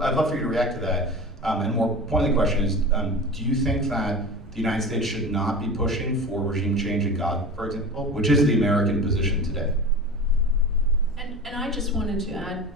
I'd love for you to react to that. And more pointedly, question is, do you think that the United States should not be pushing for regime change in Gaza, for example, which is the American position today? And I just wanted to add,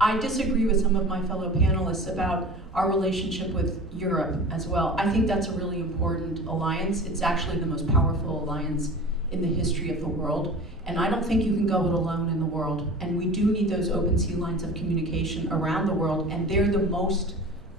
I disagree with some of my fellow panelists about our relationship with Europe as well. I think that's a really important alliance. It's actually the most powerful alliance in the history of the world. And I don't think you can go it alone in the world. And we do need those open sea lines of communication around the world, and they're the most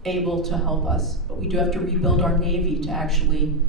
able to help us. But we do have to rebuild our Navy to actually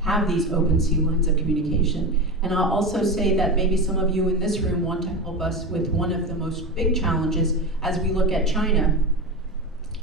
have these open sea lines of communication. And I'll also say that maybe some of you in this room want to help us with one of the most big challenges as we look at China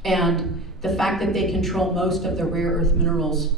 and the fact that they control most of the rare earth minerals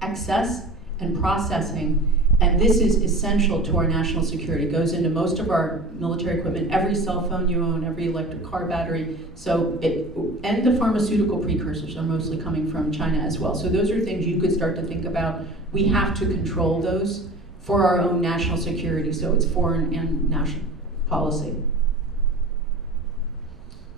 excess and processing. And this is essential to our national security. It goes into most of our military equipment, every cell phone you own, every electric car battery. And the pharmaceutical precursors are mostly coming from China as well. So those are things you could start to think about. We have to control those for our own national security. So it's foreign and national policy.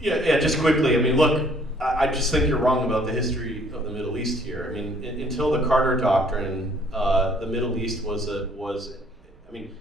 Yeah, just quickly, I mean, look, I just think you're wrong about the history of the Middle East here. I mean, until the Carter Doctrine, the Middle East was, I mean,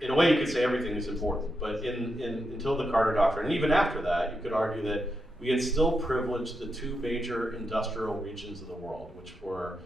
in a way you could say everything is important, but until the Carter Doctrine, and even after that, you could argue that we had still privileged the two major industrial regions of the world, which were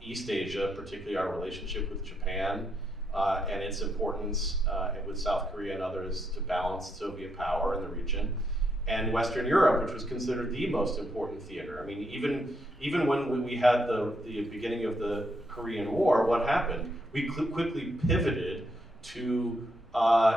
East Asia, particularly our relationship with Japan, and its importance with South Korea and others to balance Soviet power in the region, and Western Europe, which was considered the most important theater. I mean, even when we had the beginning of the Korean War, what happened? We quickly pivoted to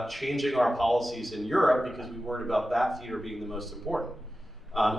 changing our policies in Europe because we worried about that theater being the most important.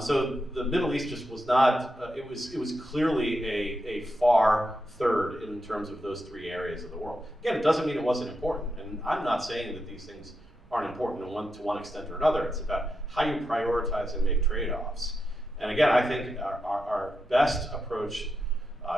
So the Middle East just was not, it was clearly a far third in terms of those three areas of the world. Again, it doesn't mean it wasn't important, and I'm not saying that these things aren't important to one extent or another. It's about how you prioritize and make trade-offs. And again, I think our best approach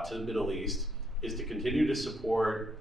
to the Middle East is to continue to support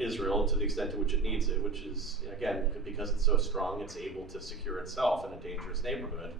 Israel to the extent to which it needs it, which is, again, because it's so strong, it's able to secure itself in a dangerous neighborhood.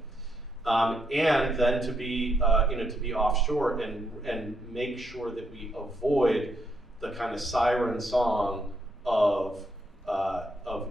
And then to be offshore and make sure that we avoid the kind of siren song of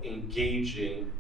engaging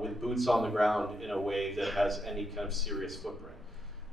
with boots on the ground in a way that has any kind of serious footprint.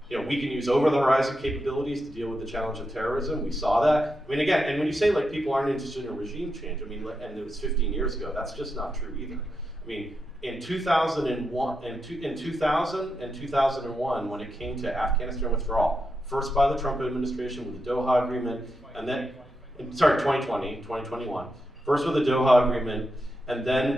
We can use over-the-horizon capabilities to deal with the challenge of terrorism. We saw that. I mean, again, and when you say like people aren't interested in a regime change, I mean, and it was 15 years ago, that's just not true either. I mean, in 2001 and 2001, when it came to Afghanistan withdrawal, first by the Trump administration with the Doha Agreement, and then, 2021. First with the Doha Agreement, and then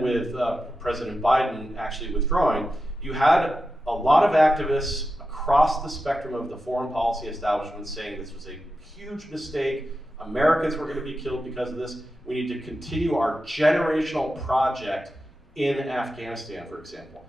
with President Biden actually withdrawing, you had a lot of activists across the spectrum of the foreign policy establishment saying this was a huge mistake, Americans were going to be killed because of this, we need to continue our generational project in Afghanistan, for example.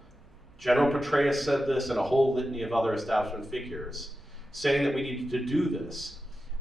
General Petraeus said this and a whole litany of other establishment figures, saying that we needed to do this.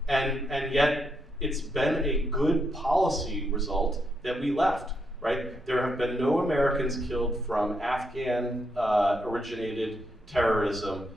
And yet, it's been a good policy result that we left, right? There have been no Americans killed from Afghan originated terrorism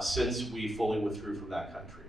since we fully withdrew from that country.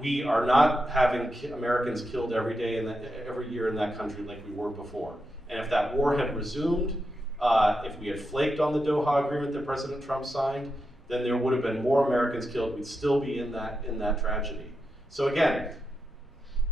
We are not having Americans killed every year in that country like we were before. And if that war had resumed, if we had flaked on the Doha Agreement that President Trump signed, then there would have been more Americans killed. We'd still be in that tragedy. So again,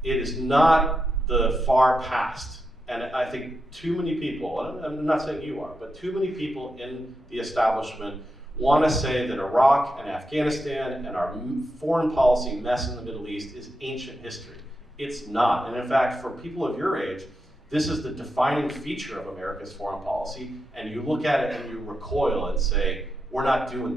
it is not the far past. And I think too many people, and I'm not saying you are, but too many people in the establishment want to say that Iraq and Afghanistan and our foreign policy mess in the Middle East is ancient history. It's not. And in fact, for people of your age, this is the defining feature of America's foreign policy, and you look at it and you recoil and say, we're not doing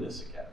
this again.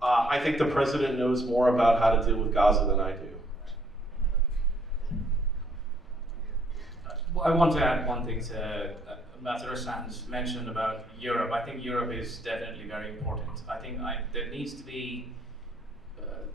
I think the president knows more about how to deal with Gaza than I do. Well, I want to add one thing to Ambassador Sands mentioned about Europe. I think Europe is definitely very important. I think there needs to be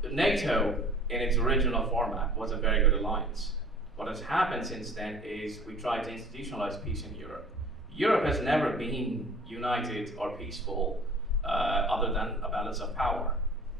NATO in its original format was a very good alliance. What has happened since then is we tried to institutionalize peace in Europe. Europe has never been united or peaceful other than a balance of power.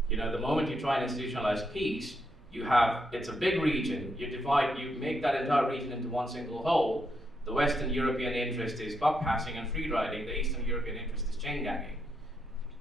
The moment you try and institutionalize peace, it's a big region, you make that entire region into one single whole. The Western European interest is buck passing and free riding, the Eastern European interest is chain ganging.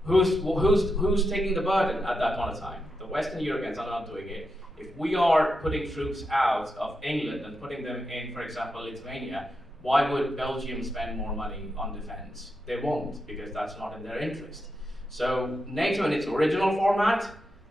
Who's taking the burden at that point of time? The Western Europeans are not doing it. If we are putting troops out of England and putting them in, for example, Lithuania, why would Belgium spend more money on defense? They won't, because that's not in their interest. So NATO in its original format,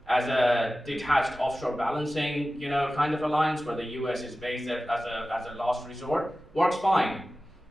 as a detached offshore balancing, kind of alliance where the US is based as a last resort, works fine.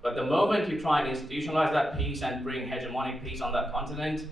But the moment you try and institutionalize that peace and bring hegemonic peace on that continent,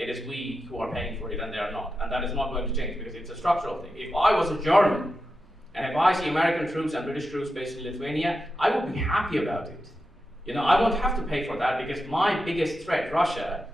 It is we who are paying for it and they are not. And that is not going to change because it's a structural thing. If I was a German, and if I see American troops and British troops based in Lithuania, I would be happy about it. You know, I won't have to pay for that because my biggest threat, Russia,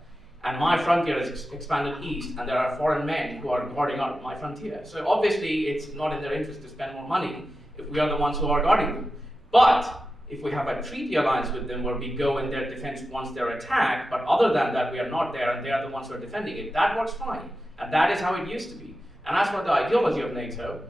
and my frontier is expanded east, and there are foreign men who are guarding my frontier. So obviously, it's not in their interest to spend more money if we are the ones who are guarding them. But if we have a treaty alliance with them where we go in their defense once they're attacked, but other than that, we are not there and they are the ones who are defending it, that works fine. And that is how it used to be. And as for the ideology of NATO,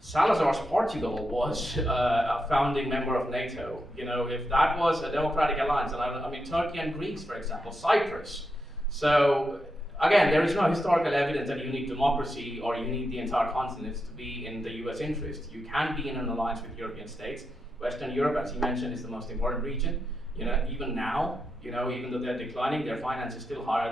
Salazar's Portugal was a founding member of NATO. You know, if that was a democratic alliance, and I mean Turkey and Greece, for example, Cyprus. So again, there is no historical evidence that you need democracy or you need the entire continent to be in the US interest. You can be in an alliance with European states. Western Europe, as you mentioned, is the most important region. You know, even now, you know, even though they're declining, their finance is still higher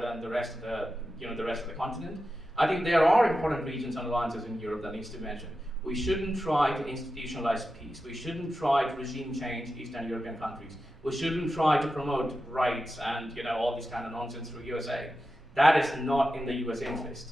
than the rest of the, the rest of the continent. I think there are important regions and alliances in Europe that needs to mention. We shouldn't try to institutionalize peace. We shouldn't try to regime change Eastern European countries. We shouldn't try to promote rights and all this kind of nonsense through USA. That is not in the US interest.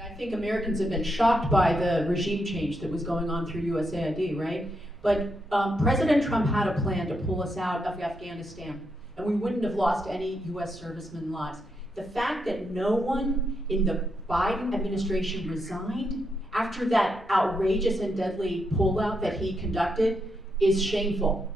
I think Americans have been shocked by the regime change that was going on through USAID, right? But President Trump had a plan to pull us out of Afghanistan, and we wouldn't have lost any US servicemen lives. The fact that no one in the Biden administration resigned after that outrageous and deadly pullout that he conducted is shameful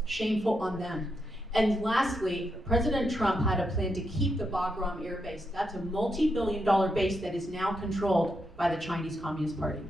on them. And lastly, President Trump had a plan to keep the Bagram Air Base. That's a multi-billion-dollar base that is now controlled by the Chinese Communist Party.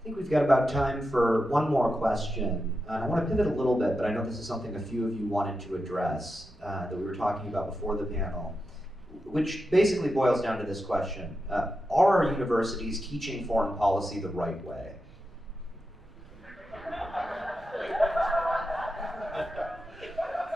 I think we've got about time for one more question. I want to pivot a little bit, but I know this is something a few of you wanted to address that we were talking about before the panel, which basically boils down to this question. Are our universities teaching foreign policy the right way?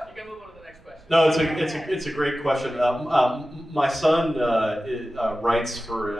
You can move on to the next question. No, it's a great question. My son writes for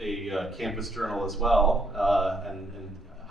a campus journal as well, and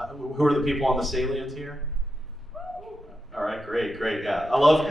who are the people on the Salient here? All right, great, yeah. I love,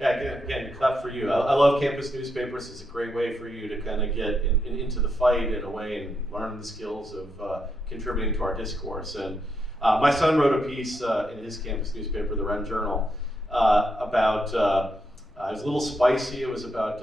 again, clap for you. I love campus newspapers. It's a great way for you to kind of get into the fight in a way and learn the skills of contributing to our discourse. And my son wrote a piece in his campus newspaper, the Ren Journal, about, it was a little spicy. It was about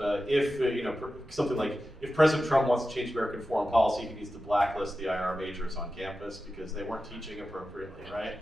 something like, if President Trump wants to change American foreign policy, he needs to blacklist the IR majors on campus because they weren't teaching appropriately, right?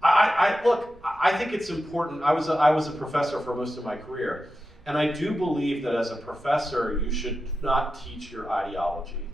I think it's important. I was a professor for most of my career, and I do believe that as a professor, you should not teach your ideology.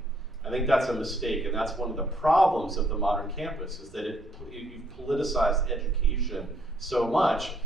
I think that's a mistake, and that's one of the problems of the modern campus, is that you've politicized education so much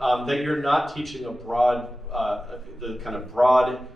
that you're not teaching the kind of broad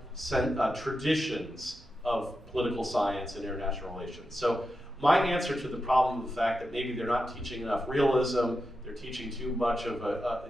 traditions of political science and international relations. So my answer to the problem of the fact that maybe they're not teaching enough realism, they're teaching too much of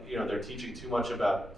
they're teaching too much about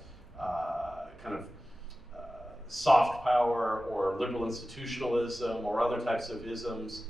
soft power or liberal institutionalism or other types of isms.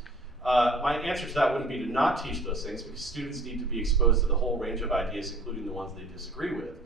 My answer to that wouldn't be to not teach those things, because students need to be exposed to the whole range of ideas, including the ones they disagree with.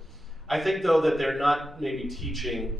I think, though, that they're not maybe teaching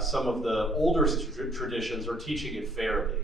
some of the older traditions, or teaching it fairly,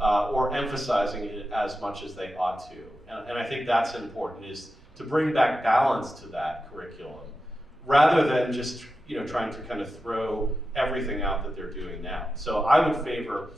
or emphasizing it as much as they ought to. And I think that's important, is to bring back balance to that curriculum, rather than just trying to kind of throw everything out that they're doing now. So I would favor,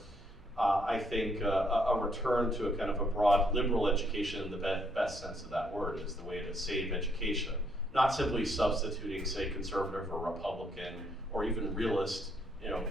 I think, a return to a kind of a broad liberal education in the best sense of that word, is the way to save education. Not simply substituting, say, conservative or Republican or even realist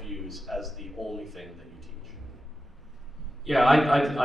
views as the only thing that you teach. Yeah, I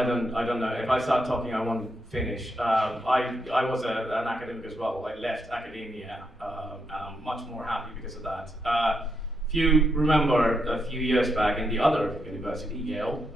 don't know. If I start talking, I won't finish. I was an academic as well. I left academia, and I'm much more happy because of that. If you remember a few years back in the other university, Yale,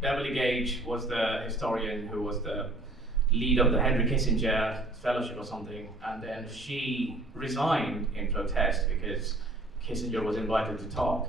Beverly Gage was the historian who was the lead of the Henry Kissinger Fellowship or something, and then she resigned in protest because Kissinger was invited to talk.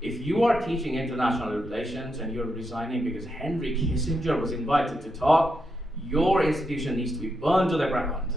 If you are teaching international relations and you're resigning because Henry Kissinger was invited to talk, your institution needs to be burned to the ground.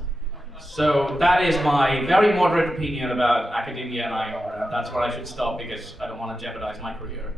So that is my very moderate opinion about academia and IR. That's where I should stop because I don't want to jeopardize my career.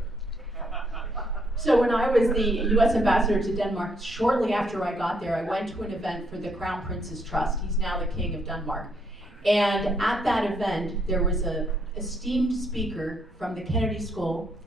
So when I was the U.S. ambassador to Denmark, shortly after I got there, I went to an event for the Crown Prince's Trust. He's now the King of Denmark. And at that event, there was an esteemed speaker from the Kennedy School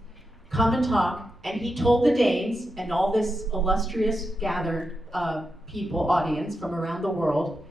come and talk, and he told the Danes and all this illustrious gathered people, audience from around the world,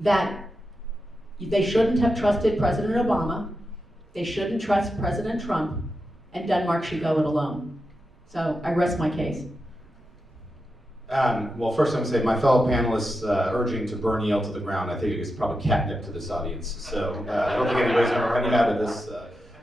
that they shouldn't have trusted President Obama, they shouldn't trust President Trump, and Denmark should go it alone. So I rest my case. Well, first I'm going to say my fellow panelists urging to burn Yale to the ground, I think it was probably catnip to this audience. So I don't think anybody's going to run you out of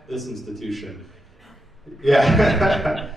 this institution. Yeah.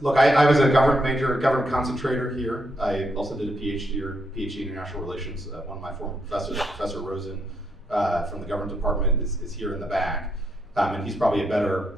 Look, I was a government major, government concentrator here. I also did a PhD in international relations. One of my former professors, Professor Rosen from the government department, is here in the back. And he's probably a better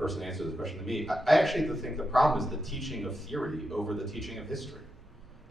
person to answer this question than me. I actually think the problem is the teaching of theory over the teaching of history.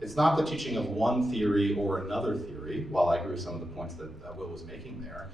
It's not the teaching of one theory or another theory, while I agree with some of the points that Will was making there.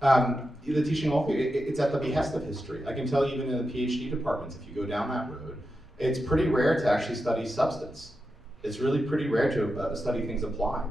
The teaching of all theory, it's at the behest of history. I can tell you even in the PhD departments, if you go down that road, it's pretty rare to actually study substance. It's really pretty rare to study things applied.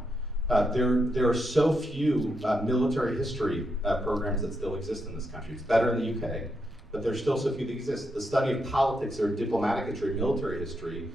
There are so few military history programs that still exist in this country. It's better in the UK, but there's still so few that exist. The study of politics or diplomatic history, military history,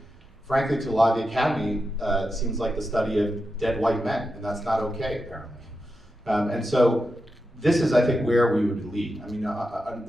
frankly, to a lot of the academy, seems like the study of dead white men, and that's not okay, apparently. And so this is, I think, where we would lead. I mean,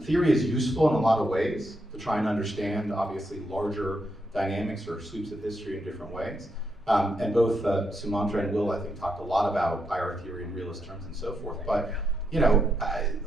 theory is useful in a lot of ways to try and understand, obviously, larger dynamics or sweeps of history in different ways. And both Sumantra and Will, I think, talked a lot about IR theory in realist terms and so forth. But, you know,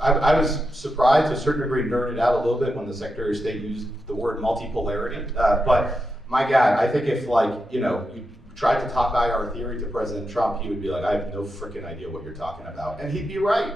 I was surprised, to a certain degree, nerded out a little bit when the Secretary of State used the word multipolarity. But my God, I think if, like, you know, you tried to talk IR theory to President Trump, he would be like, I have no freaking idea what you're talking about. And he'd be right.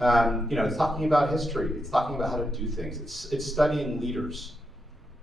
You know, it's talking about history. It's talking about how to do things. It's studying leaders,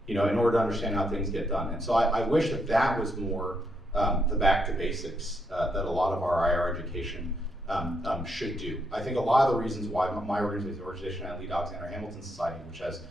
you know, in order to understand how things get done. And so I wish that was more the back to basics that a lot of our IR education should do. I think a lot of the reasons why my organization, I lead Alexander Hamilton Society, which has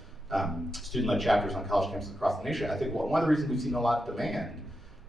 student-led chapters on college campuses across the nation. I think one of the reasons we've seen a lot of demand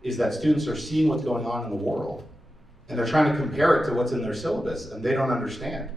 is that students are seeing what's going on in the world, and they're trying to compare it to what's in their syllabus, and they don't understand.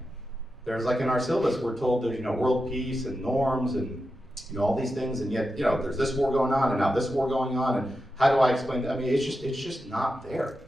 There's, like, in our syllabus, we're told there's, you know, world peace and norms and, you know, all these things, and yet, you know, there's this war going on and now this war going on, and how do I explain that? I mean, it's just not there.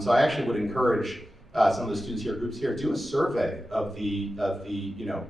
So I actually would encourage some of the students here, groups here, do a survey of the you know,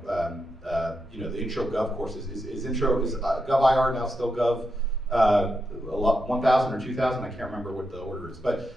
the intro Gov courses. Is Gov IR now still Gov 1,000 or 2,000? I can't remember what the order is, but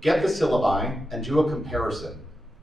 get the syllabi and do a comparison.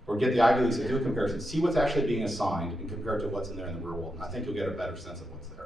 Or get the Ivy Leagues and do a comparison. See what's actually being assigned and compare it to what's in there in the real world. And I think you'll get a better sense of what's there.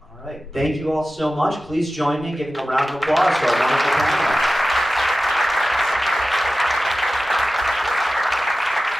All right, thank you all so much. Please join me in giving a round of applause to our wonderful panel.